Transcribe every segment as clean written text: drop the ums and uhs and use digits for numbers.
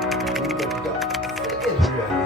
여기가 세게 돌려야 돼.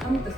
잘못됐어.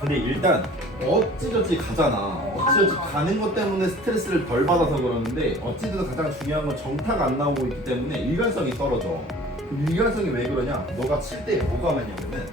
근데 일단 어찌저찌 가잖아. 어찌저찌 가는 것 때문에 스트레스를 덜 받아서 그러는데 어찌됐든 가장 중요한 건 정타가 안 나오고 있기 때문에 일관성이 떨어져. 그럼 일관성이 왜 그러냐? 너가 칠 때 뭐가 많냐면은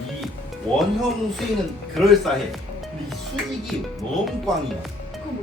이 원형 스윙은 그럴싸해. 근데 이 수직이 너무 꽝이야.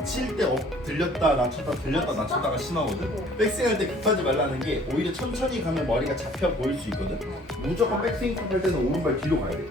칠 때 들렸다 낮췄다 들렸다 낮췄다가 심하거든. 백스윙 할 때 급하지 말라는 게 오히려 천천히 가면 머리가 잡혀 보일 수 있거든. 무조건 백스윙 할 때는 오른발 뒤로 가야 돼.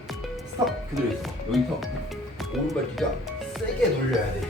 스탑 그대로 있어. 여기서 오른발 뒤가 세게 돌려야 돼.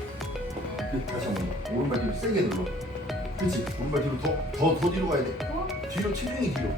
다시 한번 오른발 뒤로 세게 눌러. 그렇지. 오른발 뒤로 더 뒤로 가야 돼. 뒤로 체중이 뒤로.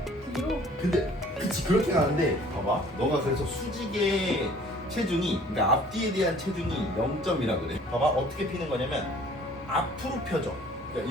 근데 그치 그렇게 가는데 봐봐. 너가 그래서 수직의 체중이 그러니까 앞뒤에 대한 체중이 0점이라 그래. 봐봐 어떻게 피는 거냐면 앞으로 펴져. 그러니까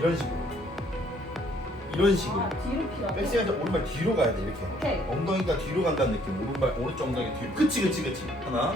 이런 식으로. 뒤로 피라고? 백스윙 할 때 오른발 뒤로 가야 돼 이렇게. 오케이. 엉덩이가 뒤로 간다는 느낌. 오른쪽 엉덩이 뒤로. 그치. 하나.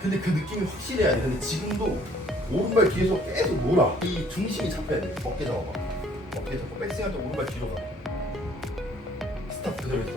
근데 그 느낌이 확실해야 돼. 근데 지금도 오른발 뒤에서 계속 놀아. 이 중심이 잡혀야 돼. 어깨 잡아봐. 어깨 잡고 백스윙 할 때 오른발 뒤로 가. 스탑 그대로 있어.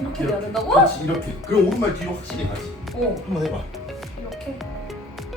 이렇게 해야 된다고? 그렇지 이렇게. 그럼 오른발 뒤로 확실히 가지. 한번 해봐. 이렇게?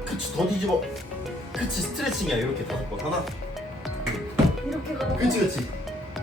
그치 더 뒤집어. 그치 스트레칭이야. 이렇게 5번. 하나. 이렇게 가는 그치.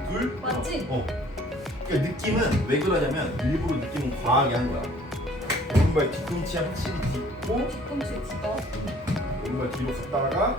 둘. 맞지? 그러니까 느낌은 왜 그러냐면 일부러 느낌은 과하게 한 거야. 오른발 뒤꿈치 확실히 딛고 뒤꿈치 짚어. 오른발 뒤로 갔다가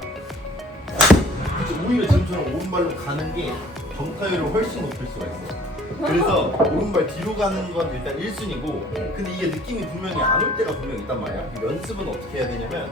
그치, 오히려 지금처럼 오른발로 가는 게 정타율을 훨씬 높일 수가 있어. 그래서 오른발 뒤로 가는 건 일단 1순위고 근데 이게 느낌이 분명히 안 올 때가 분명히 있단 말이야. 연습은 어떻게 해야 되냐면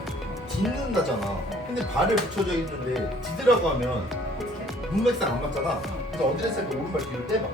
딛는다잖아. 근데 발을 붙여져 있는데 딛으라고 하면 어떻게? 문맥상 안 맞잖아. 그래서 어드레스 할 때 오른발 뒤로 떼봐.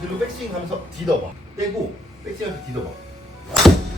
그리고 백스윙 하면서 딛어봐. 떼고 백스윙 할 때 딛어봐.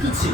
그치?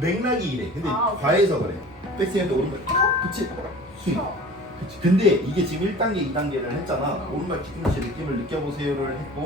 맥락이 이래. 근데 오케이. 과해서 그래. 백스윙 할 때 오른발 그치? 스윙. 그치. 근데 이게 지금 1단계, 2단계를 했잖아. 오른발 뒤꿈치 느낌을 느껴보세요를 했고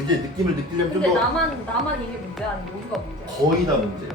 이제 느낌을 느끼려면 좀 근데 더 나만 이게 문제야? 아니면 모두가 문제야? 거의 다 문제야.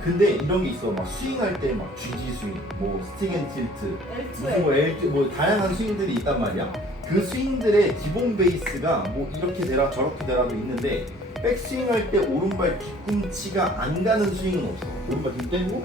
근데 이런 게 있어. 막 스윙할 때 막 GG 스윙, 뭐 스틱 앤 틸트, 무슨 뭐 L, 뭐 다양한 스윙들이 있단 말이야. 그 스윙들의 기본 베이스가 뭐 이렇게 되라 저렇게 되라도 있는데 백스윙 할 때 오른발 뒤꿈치가 안 가는 스윙은 없어. 오른발 뒤 떼고,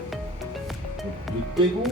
떼고,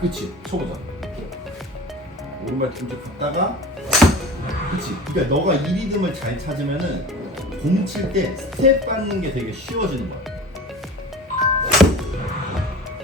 그치? 쳐보자. 오른발 뒤꿈치 갔다가, 그치? 그러니까 너가 이 리듬을 잘 찾으면은 공 칠 때 스텝 밟는 게 되게 쉬워지는 거야.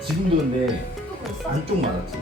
지금도 근데 또 그랬어? 안쪽 맞았지?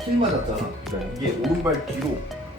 힐 맞았잖아. 그러니까 이게 오른발 뒤로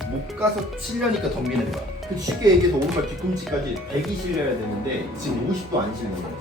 못 가서 치려니까 덤비는 거야. 그 쉽게 얘기해서 오른발 뒤꿈치까지 100이 실려야 되는데 지금 50도 안 실리는 거지.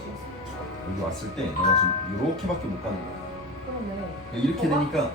여기 왔을 때 내가 지금 이렇게밖에 못 가는 거야. 그러네. 이렇게 되니까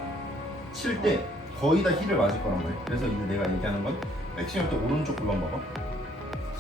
칠 때 거의 다 힐을 맞을 거란 말이야. 그래서 이제 내가 얘기하는 건 백스윙 할 때 오른쪽 골반 봐봐.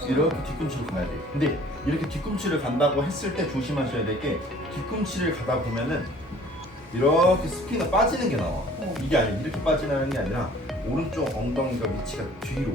이렇게 뒤꿈치로 가야 돼. 근데 이렇게 뒤꿈치를 간다고 했을 때 조심하셔야 될 게 뒤꿈치를 가다 보면은 이렇게 스피가 빠지는 게 나와. 이게 아니야. 이렇게 빠지는 게 아니라 오른쪽 엉덩이가 위치가 뒤로.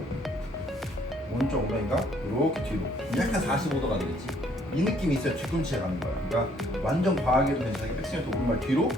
오른쪽 엉덩이가 이렇게 뒤로. 약간 45도가 되겠지. 이 느낌이 있어야 뒤꿈치에 가는 거야. 그러니까 완전 과하게도 괜찮게 백스윙 할 때 오른발 뒤로.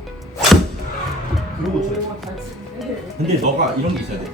그러고 쳐야지. 잘 치네. 근데 너가 이런 게 있어야 돼.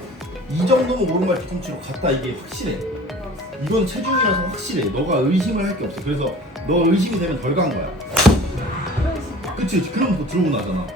이 정도면 오른발 뒤꿈치로 갔다 이게 확실해. 이건 체중이라서 확실해. 너가 의심을 할 게 없어. 그래서 너 의심이 되면 덜 간 거야. 이런 식이야? 그치? 그럼 뭐 들어오고 나잖아.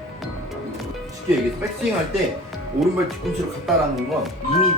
쉽게 얘기해서 백스윙 할 때 오른발 뒤꿈치로 갔다라는 건 이미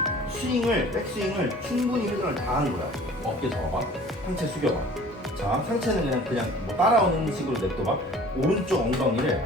백스윙을 충분히 회전을 다 한 거야. 어깨 잡아봐. 상체 숙여봐. 자, 상체는 그냥 뭐 따라오는 식으로 냅둬봐. 오른쪽 엉덩이를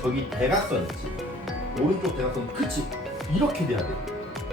저기 대각선 있지? 오른쪽 대각선 그치? 이렇게 돼야 돼.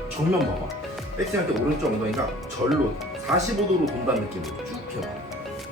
정면 봐봐. 백스윙 할 때 오른쪽 엉덩이가 절로 45도로 돈다는 느낌으로 쭉 펴봐.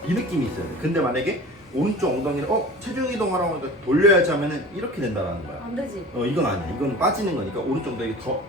이 느낌이 있어야 돼. 근데 만약에 오른쪽 엉덩이를 체중 이동하라고 하니까 돌려야지 하면은 이렇게 된다라는 거야. 안 되지. 이건 아니야. 이건 빠지는 거니까 오른쪽 엉덩이 더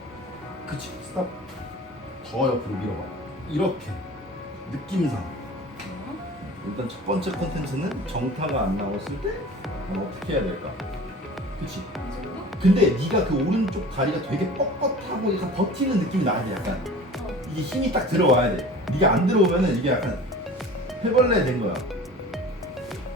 그치 스탑 더 옆으로 밀어봐. 이렇게 느낌상. 일단 첫 번째 컨텐츠는 정타가 안 나왔을 때 어떻게 해야 될까? 그치? 이 정도? 근데 네가 그 오른쪽 다리가 되게 뻣뻣하고 약간 버티는 느낌이 나야 돼. 약간 이게 힘이 딱 들어와야 돼. 이게 안 들어오면은 이게 약간 해벌레 된 거야.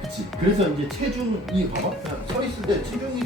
그치? 그래서 이제 체중이 봐봐. 그냥 서 있을 때 체중이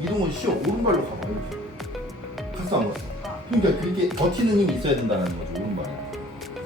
이동은 쉬워. 오른발로 가봐 이렇게. 갔어 안 갔어? 그러니까 그렇게 버티는 힘이 있어야 된다는 거죠 오른발에.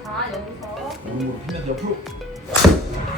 자, 여기서. 오른으로 피면서 옆으로.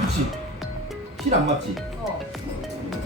그치? 힐 안 맞지?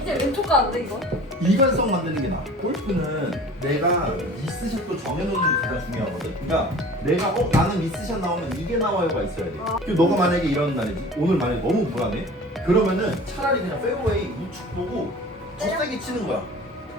이제 왼쪽 가는데, 이거? 일관성 만드는 게 나아. 골프는 내가 미스샷도 정해놓는 게 가장 중요하거든. 그러니까 내가 나는 미스샷 나오면 이게 나와요가 있어야 돼. 그리고 너가 만약에 이런 날이지. 오늘 만약에 너무 불안해. 그러면은 차라리 그냥 페어웨이 우측 보고 더 세게 치는 거야.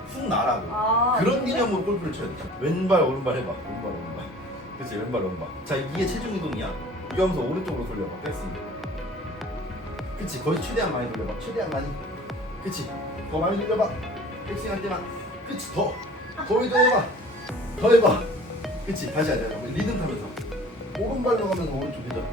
훅 나라고. 그런 근데? 개념으로 골프를 쳐야 돼. 왼발 오른발 해봐. 왼발 오른발. 그렇지 왼발 오른발. 자 이게 체중 이동이야. 이거 하면서 오른쪽으로 돌려봐. 백스윙. 그치 거의 최대한 많이 돌려봐. 최대한 많이. 그치 더 많이 돌려봐. 백스윙 할 때만. 그치 더 해봐. 더 해봐. 그치 다시 하자. 리듬 타면서 오른발로 가면서 오른쪽 회전.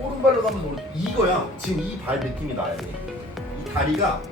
오른발로 가면서 오른쪽. 이거야. 지금 이 발 느낌이 나야 돼. 이 다리가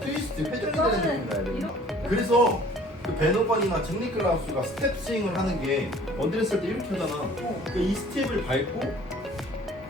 트위스트 회전이 되는 느낌이 나야 돼. 그래서 그 베노건이나 잭 니클라우스가 스텝 스윙을 하는 게 언드레스 할 때 이렇게 하잖아. 그러니까 이 스텝을 밟고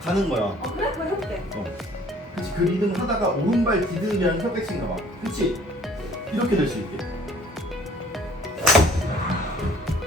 가는 거야. 그래? 그거 해볼게. 그치 그 리듬 하다가 오른발 디드면 협백스윙 가봐. 그치 이렇게 될 수 있게.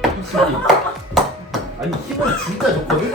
그치 아니 힘은 진짜 좋거든?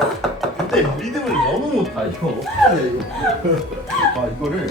근데 리듬을 너무 못타. 이거 어떡해야 돼 이거. 이거를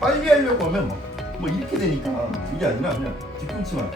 빨리 하려고 하면 뭐 이렇게 되니까 이게 아니라 그냥 뒤꿈치만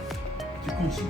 뒤꿈치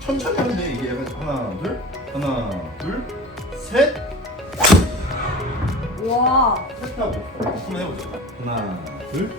천천히 하면 돼. 이게 약간 하나 둘 셋 와. 하고 한번 해보자. 하나 둘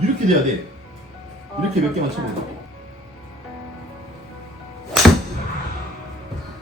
이렇게 돼야 돼. 이렇게 몇 개만 쳐보자.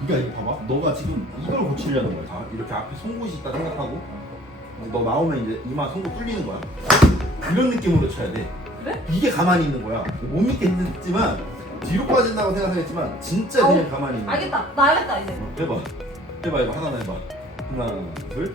그러니까 이거 봐봐. 너가 지금 이걸 고치려는 거야. 자, 이렇게 앞에 송곳이 있다 생각하고 너 나오면 이제 이마 송곳 뚫리는 거야. 그런 느낌으로 쳐야 돼. 그래? 이게 가만히 있는 거야. 못 믿겠지만 뒤로 빠진다고 생각하겠지만 진짜 그냥 가만히 있는 거야. 알겠다. 나 알겠다, 이제. 해봐. 하나만 해봐. 하나 둘.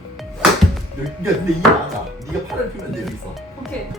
그러니까 근데 이게 맞아. 네가 팔을 펴면 돼 여기서. 오케이.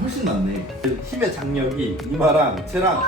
훨씬 낫네. 힘의 장력이 이마랑 채랑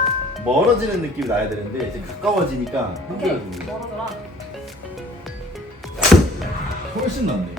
멀어지는 느낌이 나야 되는데 이제 가까워지니까 오케이. 힘들어지는 거야. 멀어져라. 훨씬 낫네.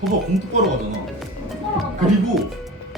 봐봐 공 똑바로 가잖아. 그리고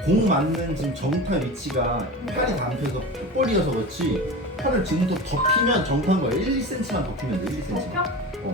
공 맞는 지금 정타 위치가 팔이 다 안 펴서 턱걸이여서 그렇지. 팔을 지금부터 더 피면 정타인 거야. 1, 2cm만 더 피면 돼. 1, 2cm. 더?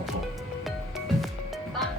더. 나.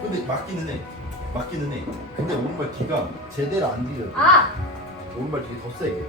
근데 맞기는 해. 근데 오른발 뒤가 제대로 안 디뎌. 오른발 뒤 더 세게.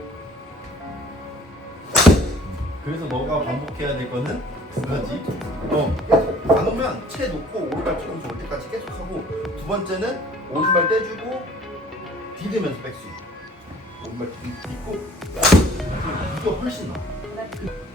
그래서 너가 반복해야 될 거는 두 가지. 계속 안 오면 채 놓고 오른발 조금씩 올 때까지 계속 하고, 두 번째는 오른발 떼주고 디디면서 백스윙. 오른발 딛고 이거 훨씬 나아.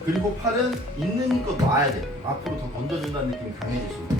그리고 팔은 있는 힘껏 놔야 돼. 앞으로 더 던져준다는 느낌이 강해질 수 있어.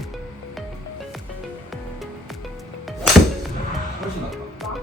훨씬 낫다.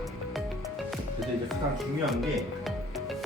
그래서 이제 가장 중요한 게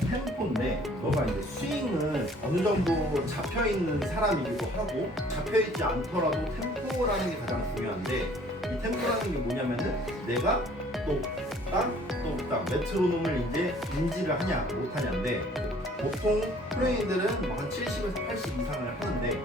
템포인데, 너가 이제 스윙을 어느 정도 잡혀 있는 사람이기도 하고 잡혀 있지 않더라도 템포라는 게 가장 중요한데, 이 템포라는 게 뭐냐면은 내가 똑딱 메트로놈을 이제 인지를 하냐 못하냐인데, 보통 프레이들은 뭐한 70에서 80 이상을 하는데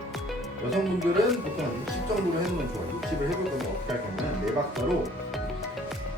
여성분들은 보통 한 60 정도로 해놓으면 좋아. 60을 해볼 거면 어떻게 할 거냐면 네 박자로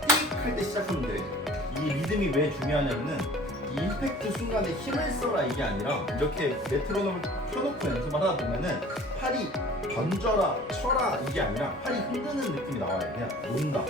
띡 할 때 시작하면 돼. 이 리듬이 왜 중요하냐면은 이 임팩트 순간에 힘을 써라 이게 아니라, 이렇게 메트로놈을 켜놓고 연습을 하다 보면은 팔이 던져라 쳐라 이게 아니라 팔이 흔드는 느낌이 나와요. 그냥 논다.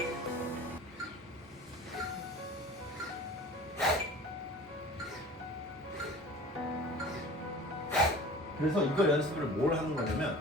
그래서 이걸 연습을 뭘 하는 거냐면,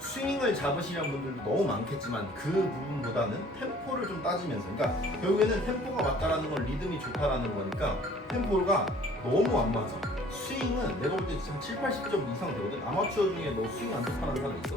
스윙을 잡으시는 분들도 너무 많겠지만 그 부분보다는 템포를 좀 따지면서, 그러니까 결국에는 템포가 맞다라는 건 리듬이 좋다라는 거니까 템포가 너무 안 맞아. 스윙은 내가 볼 때 지금 7, 80점 이상 되거든. 아마추어 중에 너 스윙 안 좋다는 사람 있어?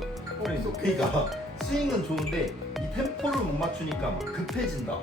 그러니까 스윙은 좋은데 이 템포를 못 맞추니까 막 급해진다,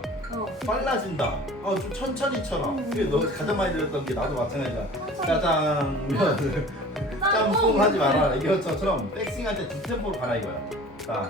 빨라진다, 좀 천천히 쳐라. 그게 너 가장 많이 들었던 게 나도 마찬가지야. 짜장면 짬뽕 하지 마라 이것처럼 백스윙 할 때 두 템포로 가라 이거야. 자,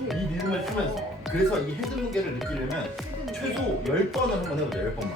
이 리듬을 타면서, 그래서 이 헤드 무게를 느끼려면 최소 10번을 한번 해보자. 10번만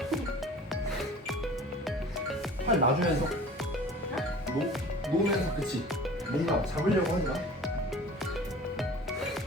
팔 놔주면서 놓으면서 그치 뭔가 잡으려고 하지 마.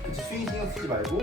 그치 스윙 신경 쓰지 말고.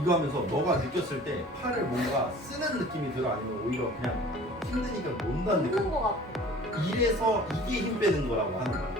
이거 하면서 너가 느꼈을 때 팔을 뭔가 쓰는 느낌이 들어 아니면 오히려 그냥 힘드니까 논다는 느낌. 없는 거 같아. 이래서 이게 힘 빼는 거라고 하는 거야.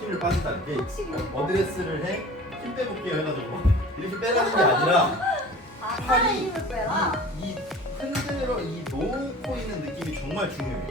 힘을 빠진다는 게 확실히. 어드레스를 해, 힘 빼볼게요 해가지고 이렇게 빼라는 게 아니라 아, 팔이 팔에 힘을 빼라. 이 흔들어 이 놓고 있는 느낌이 정말 중요해.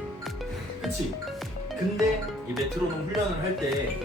그치? 근데 이 메트로놈 훈련을 할 때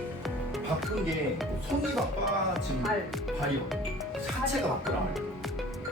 바쁜 게 손이 바빠 지금 발이 바빠. 하체가 바쁘란 말이야.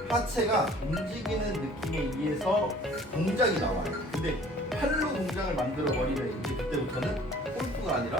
하체가 움직이는 느낌에 의해서 동작이 나와요. 근데 팔로 동작을 만들어 버리면 이제 그때부터는 골프가 아니라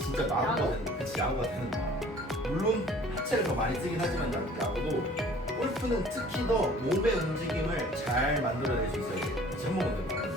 진짜 야구가 되는 거야. 그치, 야구가 되는 거야. 물론 하체를 더 많이 쓰긴 하지만 야구도 골프는 특히 더 몸의 움직임을 잘 만들어낼 수 있어야 돼. 그치, 한 번만 더 해봐.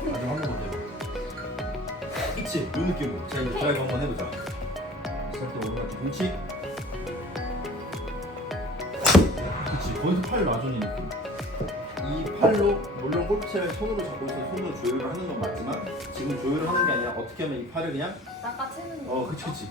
아주 한 번만 더 해봐. 그치, 이 느낌으로. 자, 이제 드라이브 한번 해보자. 살때 오른쪽 그렇지. 그치, 거기서 팔 놔주는 느낌. 이 팔로 물론 골프채를 손으로 잡고 있어서 손으로 조율을 하는 건 맞지만 지금 조율을 하는 게 아니라 어떻게 하면 이 팔을 그냥 낚아채는 거. 그치 그치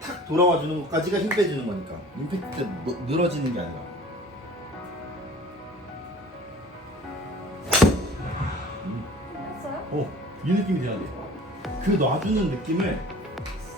탁 돌아와 주는 것까지가 힘 빼주는 거니까 임팩트 늘어지는 게 아니라. 했어요? 이 느낌이 돼야 돼. 그 놔주는 느낌을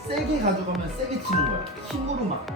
세게 가져가면 세게 치는 거야. 힘으로 막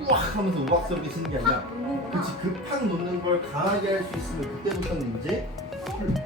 우악 하면서 우악스럽게 치는 게 아니라 팍 놓는구나. 그치 그 팍 놓는 걸 강하게 할 수 있으면 그때부터는 이제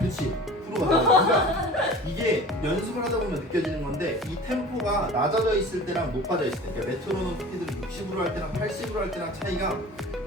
그치 프로가 나와. 그러니까 이게 연습을 하다 보면 느껴지는 건데 이 템포가 낮아져 있을 때랑 높아져 있을 때 그러니까 메트로놈 스피드를 60으로 할 때랑 80으로 할 때랑 차이가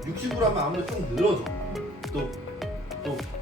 60으로 하면 아무래도 좀 늘어져. 또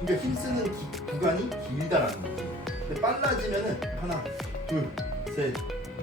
그러니까 힘쓰는 구간이 길다라는 거지. 근데 빨라지면은 하나 둘 셋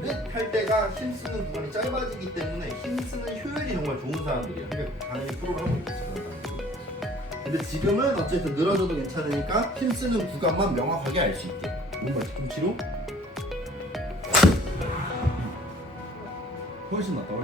넷 할 때가 힘쓰는 구간이 짧아지기 때문에 힘쓰는 효율이 정말 좋은 사람들이야. 그러니까 당연히 프로를 하고 있겠지 그런 사람들이. 근데 지금은 어쨌든 늘어져도 괜찮으니까 힘쓰는 구간만 명확하게 알 수 있게 몸을 뒤꿈치로 훨씬 낫다.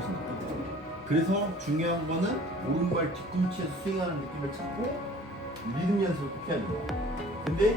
그래서 중요한 거는 오른발 뒤꿈치에서 스윙하는 느낌을 찾고 리듬 연습을 꼭 해야 된다. 근데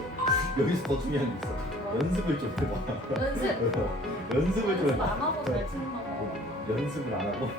여기서 더 중요한 게 있어. 연습을 좀 해봐. 연습을 좀 연습 해봐. 안 하고 잘 치는 거. 연습을 안 하고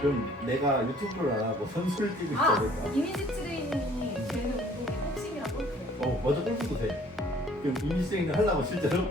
그럼 내가 유튜브를 안 하고 선수를 뛰고 있어야 아, 될까? 이미지 트레이닝이 되는 운동이 복싱이랑 골프예요. 맞아, 골프도 돼. 그럼 이미지 트레이닝 하려고 실제로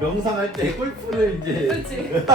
명상할 때 골프를 이제 그렇지.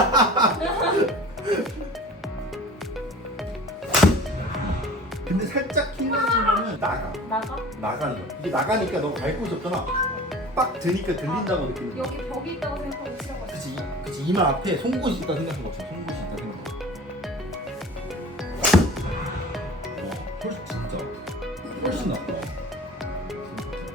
근데 살짝 힘들어지면은 나가는 거야. 이게 나가니까 너 갈 곳이 없잖아. 빡 드니까 들린다고 느끼는 거야. 여기 벽이 있다고 생각하고 치라고 했어. 그치 이마 앞에 송곳이 있다 생각한 것처럼 송곳이 있다 생각해. 훨씬 진짜 훨씬 낫다.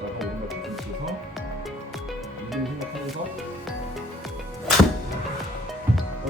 나가 오른발 뒤꿈치에서 이름 생각하면서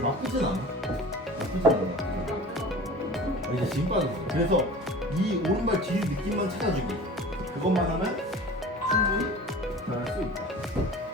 나쁘진 않아. 이제 지금 빠졌어. 그래서 이 오른발 뒤 느낌만 찾아주기 그것만 하면 충분히 잘할 수 있다.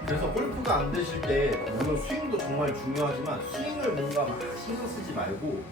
그래서 골프가 안 되실 때 물론 스윙도 정말 중요하지만 스윙을 뭔가 막 신경 쓰지 말고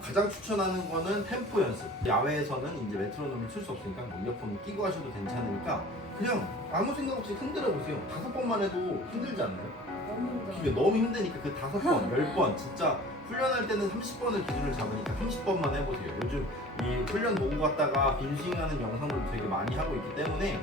가장 추천하는 거는 템포 연습. 야외에서는 이제 메트로놈을 칠 수 없으니까 뭐 이어폰 끼고 하셔도 괜찮으니까 그냥 아무 생각 없이 흔들어 보세요. 5번만 해도 힘들지 않나요? 너무 힘들어. 이게 너무 힘드니까 그 5번, 10번 진짜 훈련할 때는 30번을 기준을 잡으니까 30번만 해보세요. 요즘 이 훈련 도구 갖다가 빈스윙하는 영상들도 되게 많이 하고 있기 때문에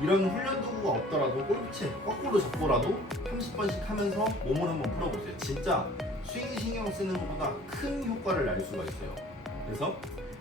이런 훈련 도구가 없더라도 골프채 거꾸로 잡고라도 30번씩 하면서 몸을 한번 풀어보세요. 진짜 스윙 신경 쓰는 것보다 큰 효과를 날 수가 있어요. 그래서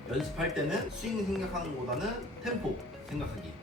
연습할 때는 스윙 생각하는 것보다는 템포 생각하기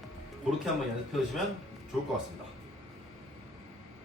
그렇게 한번 연습해 보시면 좋을 것 같습니다.